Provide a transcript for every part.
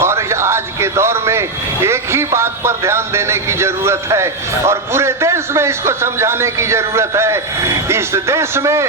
और आज के दौर में एक ही बात पर ध्यान देने की जरूरत है और पूरे देश में इसको समझाने की जरूरत है। इस देश में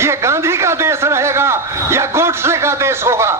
ये गांधी का देश रहेगा या गोडसे का देश होगा।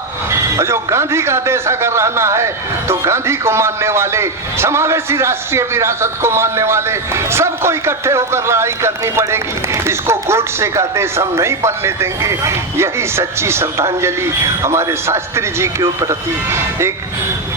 और जो गांधी का देश अगर रहना है तो गांधी को मानने वाले, समावेशी राष्ट्रीय विरासत को मानने वाले सबको इकट्ठे होकर लड़ाई करनी पड़ेगी। इसको गोडसे का देश हम नहीं बनने देंगे। यही सच्ची श्रद्धांजलि हमारे शास्त्री जी के प्रति एक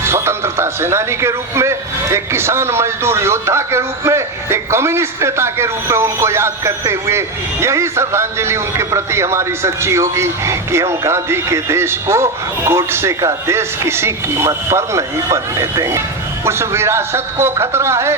स्वतंत्रता सेनानी के रूप में, एक किसान मजदूर योद्धा के रूप में, एक कम्युनिस्ट नेता के रूप में उनको याद करते हुए यही श्रद्धांजलि उनके प्रति हमारी सच्ची होगी कि हम गांधी के देश को गोडसे का देश किसी कीमत पर नहीं बनने देंगे। उस विरासत को खतरा है।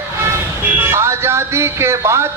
आजादी के बाद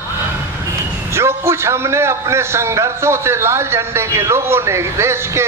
जो कुछ हमने अपने संघर्षों से लाल झंडे के लोगों ने, देश के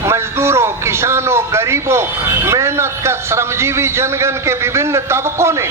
मजदूरों, किसानों, गरीबों, मेहनत का श्रमजीवी जनगण के विभिन्न तबकों ने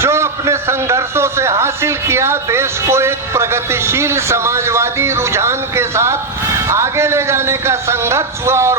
जो अपने संघर्षों से हासिल किया, देश को एक प्रगतिशील समाजवादी रुझान के साथ आगे ले जाने का संघर्ष हुआ और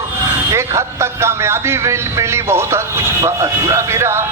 एक हद तक कामयाबी मिली, बहुत हद कुछ अधूरा भी रहा।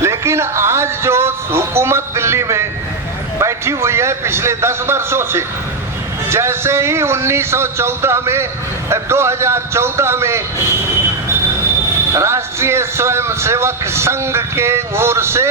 लेकिन आज जो हुकूमत दिल्ली में बैठी हुई है पिछले 10 वर्षों से, जैसे ही 2014 में राष्ट्रीय स्वयंसेवक संघ के ओर से,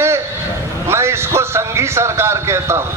मैं इसको संघी सरकार कहता हूँ,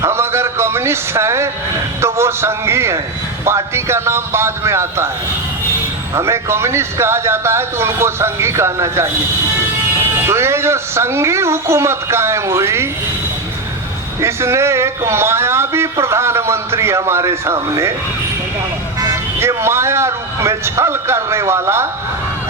हम अगर कम्युनिस्ट हैं तो वो संघी हैं, पार्टी का नाम बाद में आता है। हमें कम्युनिस्ट कहा जाता है तो उनको संघी कहना चाहिए। तो ये जो संघी हुकूमत कायम हुई, इसने एक मायावी प्रधानमंत्री हमारे सामने, ये माया रूप में छल करने वाला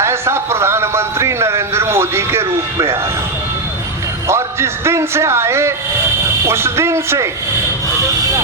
ऐसा प्रधानमंत्री नरेंद्र मोदी के रूप में आया। और जिस दिन से आए उस दिन से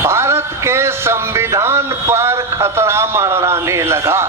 भारत के संविधान पर खतरा मंडराने लगा।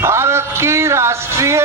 भारत की राष्ट्रीय,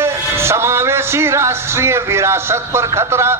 समावेशी राष्ट्रीय विरासत पर खतरा,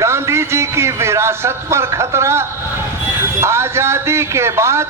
गांधी जी की विरासत पर खतरा। आजादी के बाद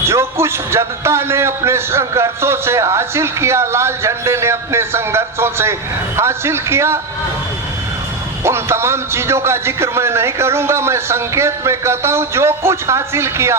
जो कुछ जनता ने अपने संघर्षों से हासिल किया, लाल झंडे ने अपने संघर्षों से हासिल किया, उन तमाम चीजों का जिक्र मैं नहीं करूंगा। मैं संकेत में कहता हूं, जो कुछ हासिल किया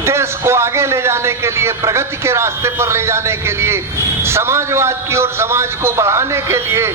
देश को आगे ले जाने के लिए, प्रगति के रास्ते पर ले जाने के लिए, समाजवाद की ओर समाज को बढ़ाने के लिए,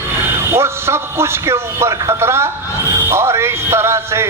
वो सब कुछ के ऊपर खतरा। और इस तरह से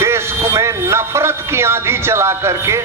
देश में नफरत की आंधी चला करके,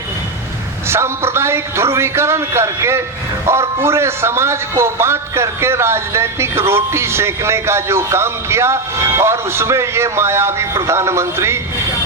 सांप्रदायिक ध्रुवीकरण करके और पूरे समाज को बांट करके राजनीतिक रोटी सेकने का जो काम किया, और उसमें ये मायावी प्रधानमंत्री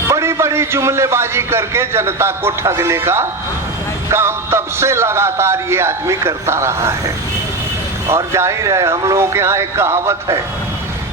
बड़ी बड़ी जुमलेबाजी करके जनता को ठगने का काम तब से लगातार ये आदमी करता रहा है। और जाहिर है, हम लोगों के यहाँ एक कहावत है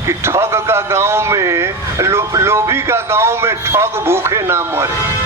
कि ठग का गांव में, लोभी का गांव में ठग भूखे ना मरे।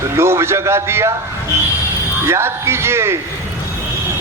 तो लोभ जगा दिया। याद कीजिए,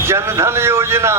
जनधन योजना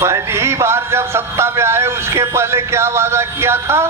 पहली ही बार जब सत्ता में आए, उसके पहले क्या वादा किया था?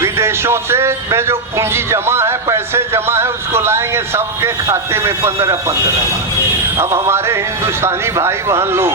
विदेशों से में जो पूंजी जमा है, पैसे जमा है, उसको लाएंगे सबके खाते में 15-15 लाख। अब हमारे हिंदुस्तानी भाई बहन लोग,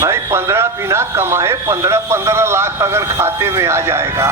भाई 15 बिना कमाए 15-15 लाख अगर खाते में आ जाएगा,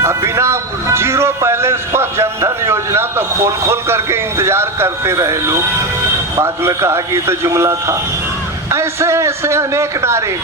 अब बिना जीरो बैलेंस पर जनधन योजना, तो खोल खोल करके इंतजार करते रहे लोग। बाद में कहा कि ये तो जुमला था। ऐसे ऐसे अनेक नारे।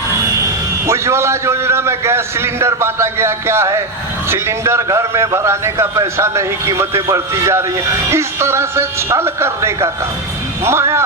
उज्ज्वला योजना में गैस सिलेंडर बांटा गया, क्या है? सिलेंडर घर में भराने का पैसा नहीं, कीमतें बढ़ती जा रही हैं। इस तरह से छल करने का काम, माया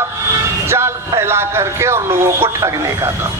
जाल फैला करके और लोगों को ठगने का काम,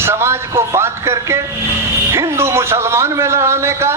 समाज को बांट करके हिंदू मुसलमान में लड़ाने का,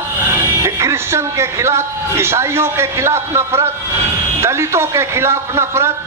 क्रिश्चियन के खिलाफ, ईसाइयों के खिलाफ नफरत, दलितों के खिलाफ नफरत,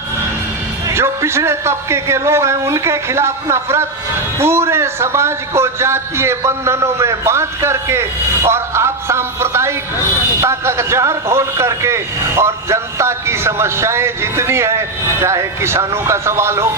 जो पिछड़े तबके के लोग हैं उनके खिलाफ नफरत, पूरे समाज को जातीय बंधनों में बांट करके और आप सांप्रदायिकता का जहर घोल करके, और जनता की समस्याएं जितनी हैं, चाहे किसानों का सवाल हो,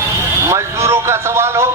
मजदूरों का सवाल हो,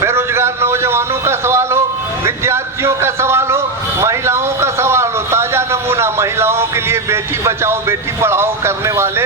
बेरोजगार नौजवानों का सवाल हो, विद्यार्थियों का सवाल हो, महिलाओं का सवाल हो, ताजा नमूना महिलाओं के लिए बेटी बचाओ बेटी पढ़ाओ करने वाले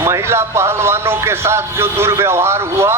महिला पहलवानों के साथ जो दुर्व्यवहार हुआ,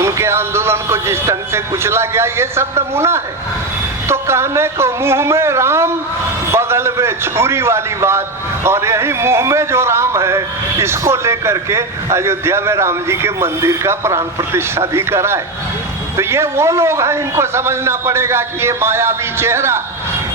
उनके आंदोलन को जिस ढंग से कुचला गया, ये सब नमूना है। तो कहने को मुंह में राम बगल में छुरी वाली बात, और यही मुंह में जो राम है इसको लेकर के अयोध्या में राम जी के मंदिर का प्राण प्रतिष्ठा भी कराए। तो ये वो लोग हैं, इनको समझना पड़ेगा कि ये मायावी चेहरा,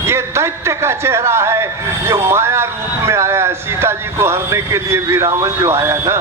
ये दैत्य का चेहरा है जो माया रूप में आया है। सीता जी को हरने के लिए भी रावण जो आया ना,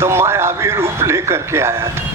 तो मायावी रूप लेकर के आया था।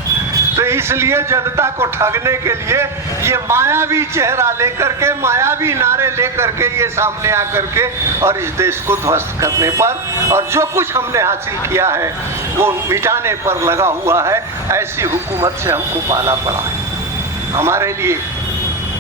तो इसलिए जनता को ठगने के लिए ये मायावी चेहरा लेकर के, मायावी नारे लेकर के ये सामने आकर के और इस देश को ध्वस्त करने पर और जो कुछ हमने हासिल किया है वो मिटाने पर लगा हुआ है। ऐसी हुकूमत से हमको पाला पड़ा है। हमारे लिए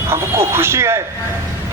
हमको खुशी है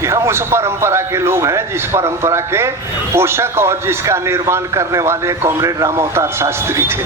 कि हम उस परंपरा के लोग हैं जिस परंपरा के पोषक और जिसका निर्माण करने वाले कॉमरेड राम अवतार शास्त्री थे।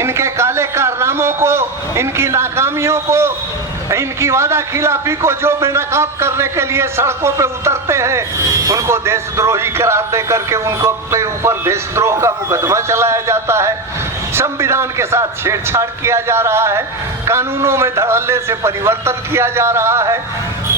इनके काले कारनामों को, इनकी नाकामियों को, इनकी वादा खिलाफी को जो बेनकाब करने के लिए सड़कों पे उतरते हैं, उनको देशद्रोही करार दे करके उनको अपने ऊपर देशद्रोह का मुकदमा चलाया जाता है। संविधान के साथ छेड़छाड़ किया जा रहा है, कानूनों में धड़ल्ले से परिवर्तन किया जा रहा है,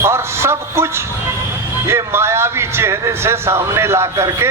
और सब कुछ ये मायावी चेहरे से सामने ला करके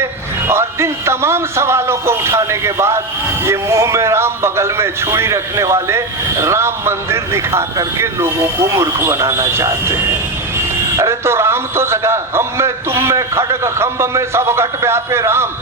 और इन तमाम सवालों को उठाने के बाद ये मुंह में राम बगल में छुरी रखने वाले राम मंदिर दिखा करके लोगों को मूर्ख बनाना चाहते हैं। अरे तो राम तो जगह हम में तुम में खड्ग खंभ में सब घट व्यापे राम।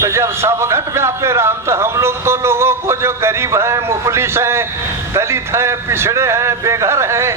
तो जब सब घट व्यापे राम, तो हम लोग तो लोगों को जो गरीब हैं, मुफलिस हैं, दलित हैं, पिछड़े हैं, बेघर हैं,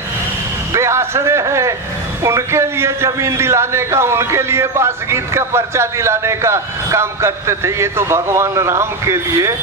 बेआसरे हैं, उनके लिए जमीन दिलाने का, उनके लिए बास गीत का पर्चा दिलाने का काम करते थे। ये तो भगवान राम के लिए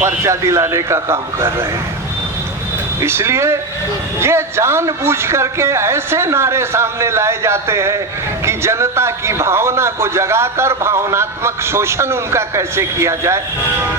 पर्चा दिलाने का काम कर रहे हैं। इसलिए ये जानबूझ करके ऐसे नारे सामने लाए जाते हैं कि जनता की भावना को जगाकर भावनात्मक शोषण उनका कैसे किया जाए,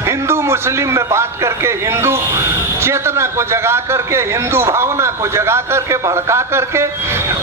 हिंदू मुस्लिम में बांट करके हिंदू चेतना को जगा करके, हिंदू भावना को जगा करके, भड़का करके,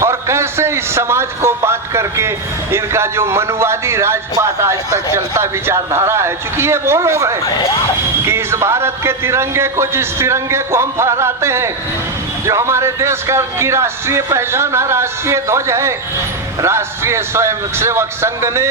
और कैसे इस समाज को बांट करके इनका जो मनुवादी राजपाट आज तक चलता विचारधारा है। क्योंकि ये वो लोग हैं कि इस भारत के तिरंगे को, जिस तिरंगे को हम फहराते हैं, जो हमारे देश का की राष्ट्रीय पहचान है, राष्ट्रीय ध्वज है, राष्ट्रीय स्वयंसेवक संघ ने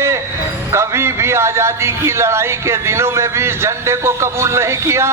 कभी भी आजादी की लड़ाई के दिनों में भी इस झंडे को कबूल नहीं किया,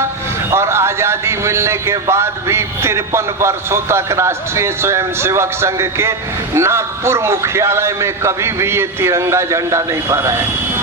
और आजादी मिलने के बाद भी 53 वर्षों तक राष्ट्रीय स्वयंसेवक संघ के नागपुर मुख्यालय में कभी भी ये तिरंगा झंडा नहीं फहराया है।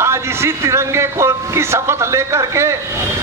आज इसी तिरंगे को की शपथ लेकर के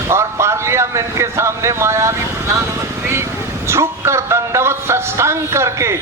और पार्लियामेंट के सामने मायावी प्रधानमंत्री झुककर दंडवत साष्टांग करके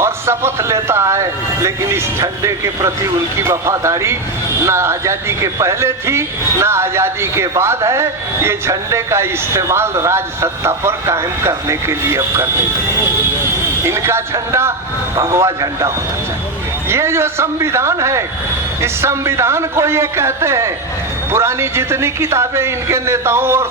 और शपथ लेता है, लेकिन इस झंडे के प्रति उनकी वफादारी ना आजादी के पहले थी ना आजादी के बाद है। ये झंडे का इस्तेमाल राज सत्ता पर कायम करने के लिए अब करने लगे। इनका झंडा भगवा झंडा होना चाहिए। ये जो संविधान है, इस संविधान को ये कहते हैं, पुरानी जितनी किताबें इनके नेताओं और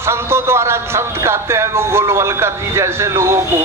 संतों द्वारा, संत कहते हैं वो गोलवलकर जी जैसे लोगों को,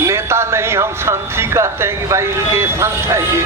नेता नहीं हम संत ही कहते हैं कि भाई इनके संत है। ये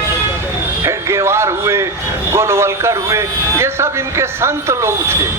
हेडगेवार हुए, गोलवलकर हुए, ये सब इनके संत लोग थे।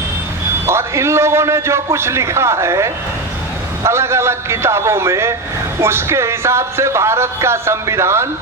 और इन लोगों ने जो कुछ लिखा है अलग अलग किताबों में, उसके हिसाब से भारत का संविधान,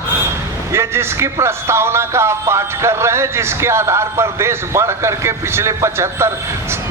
ये जिसकी प्रस्तावना का आप पाठ कर रहे हैं, जिसके आधार पर देश बढ़ करके पिछले 75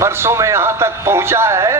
वर्षों में यहाँ तक पहुँचा है,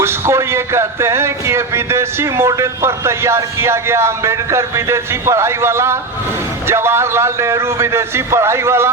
उसको ये कहते हैं कि ये विदेशी मॉडल पर तैयार किया गया। अंबेडकर विदेशी पढ़ाई वाला, जवाहरलाल नेहरू विदेशी पढ़ाई वाला,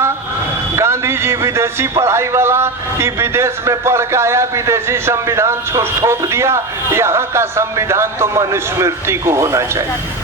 गांधी जी विदेशी पढ़ाई वाला, कि विदेश में पढ़ के आया, विदेशी संविधान थोप दिया। यहाँ का संविधान तो मनुस्मृति को होना चाहिए।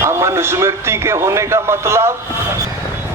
अब मनुस्मृति के होने का मतलब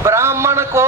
ब्राह्मण को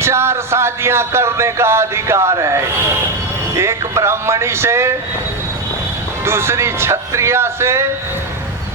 4 शादियां करने का अधिकार है, एक ब्राह्मणी से, दूसरी क्षत्रिया से,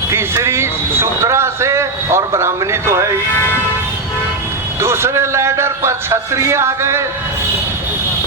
तीसरी शूद्रा से, और ब्राह्मणी तो है ही। दूसरे लैडर पर क्षत्रिय आ गए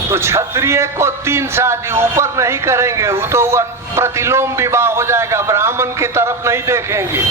तो क्षत्रिय को 3 शादी ऊपर नहीं करेंगे, वो तो प्रतिलोम विवाह हो जाएगा, ब्राह्मण की तरफ नहीं देखेंगे।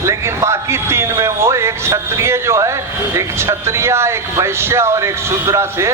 लेकिन बाकी 3 में वो एक क्षत्रिय जो है, एक क्षत्रिय, एक वैश्य और एक शूद्रा से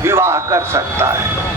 विवाह कर सकता है।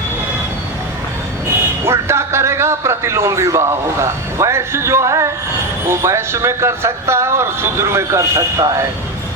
उल्टा करेगा प्रतिलोम विवाह होगा। वैश्य जो है वो वैश्य में कर सकता है और शूद्र में कर सकता है,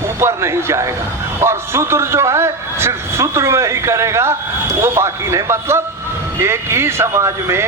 ऊपर नहीं जाएगा। और शूद्र जो है सिर्फ शूद्र में ही करेगा, वो बाकी नहीं। मतलब एक ही समाज में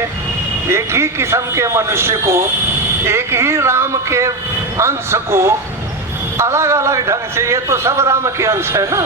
एक ही किस्म के मनुष्य को, एक ही राम के अंश को अलग अलग ढंग से, ये तो सब राम के अंश है ना,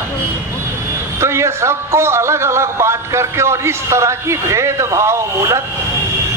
तो ये सबको अलग अलग बांट करके और इस तरह की भेदभाव मूलक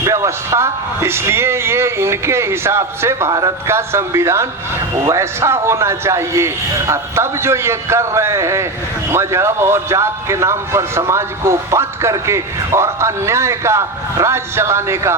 व्यवस्था, इसलिए ये इनके हिसाब से भारत का संविधान वैसा होना चाहिए। और तब जो ये कर रहे हैं मजहब और जात के नाम पर समाज को बांट करके और अन्याय का राज चलाने का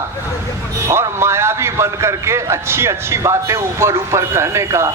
और मायावी बन करके अच्छी अच्छी बातें ऊपर ऊपर कहने का,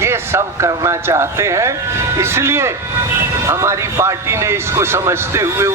ये सब करना चाहते हैं। इसलिए हमारी पार्टी ने इसको समझते हुए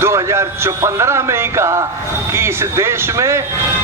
2015 में ही कहा कि इस देश में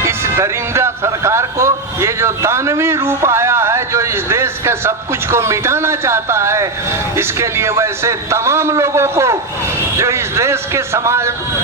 इस दरिंदा सरकार को, ये जो दानवी रूप आया है, जो इस देश के सब कुछ को मिटाना चाहता है, इसके लिए वैसे तमाम लोगों को जो इस देश के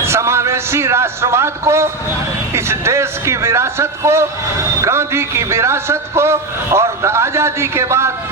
समावेशी राष्ट्रवाद को, इस देश की विरासत को, गांधी की विरासत को और आजादी के बाद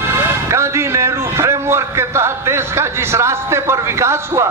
गांधी नेहरू फ्रेमवर्क के तहत देश का जिस रास्ते पर विकास हुआ,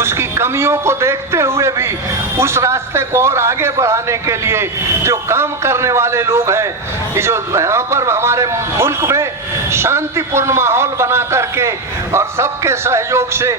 उसकी कमियों को देखते हुए भी उस रास्ते को और आगे बढ़ाने के लिए जो काम करने वाले लोग हैं, जो यहाँ पर हमारे मुल्क में शांतिपूर्ण माहौल बना करके और सबके सहयोग से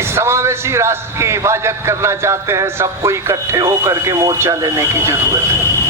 इस समावेशी राष्ट्र की हिफाजत करना चाहते हैं, सबको इकट्ठे होकर के मोर्चा लेने की जरूरत है।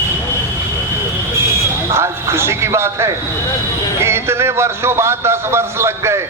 आज खुशी की बात है कि इतने वर्षों बाद 10 वर्ष लग गए,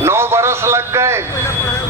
9 वर्ष लग गए,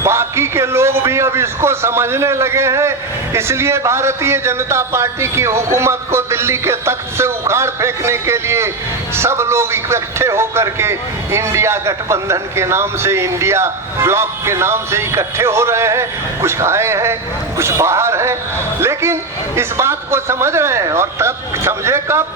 बाकी के लोग भी अब इसको समझने लगे हैं। इसलिए भारतीय जनता पार्टी की हुकूमत को दिल्ली के तख्त से उखाड़ फेंकने के लिए सब लोग इकट्ठे होकर के इंडिया गठबंधन के नाम से, इंडिया ब्लॉक के नाम से इकट्ठे हो रहे हैं। कुछ आए हैं, कुछ बाहर हैं, लेकिन इस बात को समझ रहे हैं। और तब समझे कब?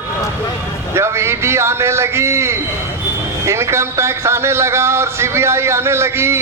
जब ईडी आने लगी, इनकम टैक्स आने लगा और सीबीआई आने लगी,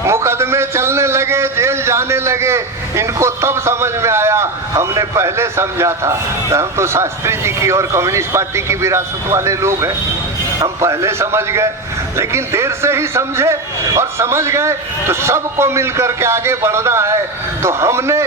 मुकदमे चलने लगे, जेल जाने लगे, इनको तब समझ में आया। हमने पहले समझा था, तो हम तो शास्त्री जी की और कम्युनिस्ट पार्टी की विरासत वाले लोग हैं, हम पहले समझ गए, लेकिन देर से ही समझे और समझ गए तो सबको मिलकर के आगे बढ़ना है। तो हमने,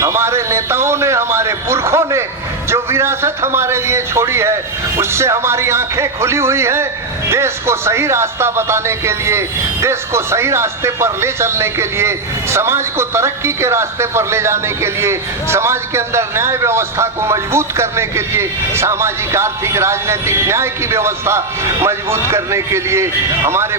हमारे नेताओं ने, हमारे पुरखों ने जो विरासत हमारे लिए छोड़ी है, उससे हमारी आंखें खुली हुई हैं। देश को सही रास्ता बताने के लिए, देश को सही रास्ते पर ले चलने के लिए, समाज को तरक्की के रास्ते पर ले जाने के लिए, समाज के अंदर न्याय व्यवस्था को मजबूत करने के लिए, सामाजिक, आर्थिक, राजनीतिक न्याय की व्यवस्था मजबूत करने के लिए हमारे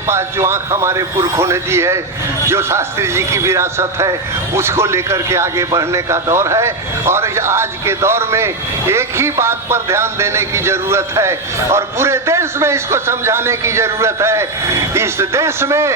पास जो आंख हमारे पुरखों ने दी है, जो शास्त्री जी की विरासत है, उसको लेकर के आगे बढ़ने का दौर है। और आज के दौर में एक ही बात पर ध्यान देने की जरूरत है और पूरे देश में इसको समझाने की जरूरत है। इस देश में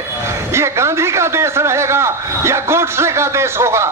ये गांधी का देश रहेगा या गोडसे का देश होगा।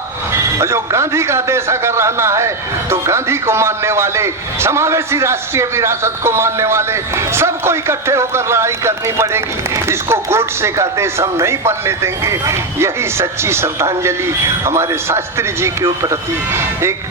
और जो गांधी का देश अगर रहना है तो गांधी को मानने वाले, समावेशी राष्ट्रीय विरासत को मानने वाले सबको इकट्ठे होकर लड़ाई करनी पड़ेगी। इसको गोडसे का देश हम नहीं बनने देंगे। यही सच्ची श्रद्धांजलि हमारे शास्त्री जी के प्रति, एक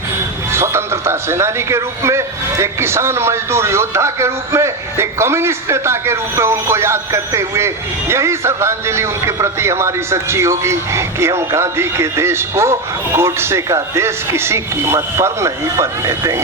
स्वतंत्रता सेनानी के रूप में, एक किसान मजदूर योद्धा के रूप में, एक कम्युनिस्ट नेता के रूप में उनको याद करते हुए यही श्रद्धांजलि उनके प्रति हमारी सच्ची होगी कि हम गांधी के देश को गोडसे का देश किसी कीमत पर नहीं बनने देंगे।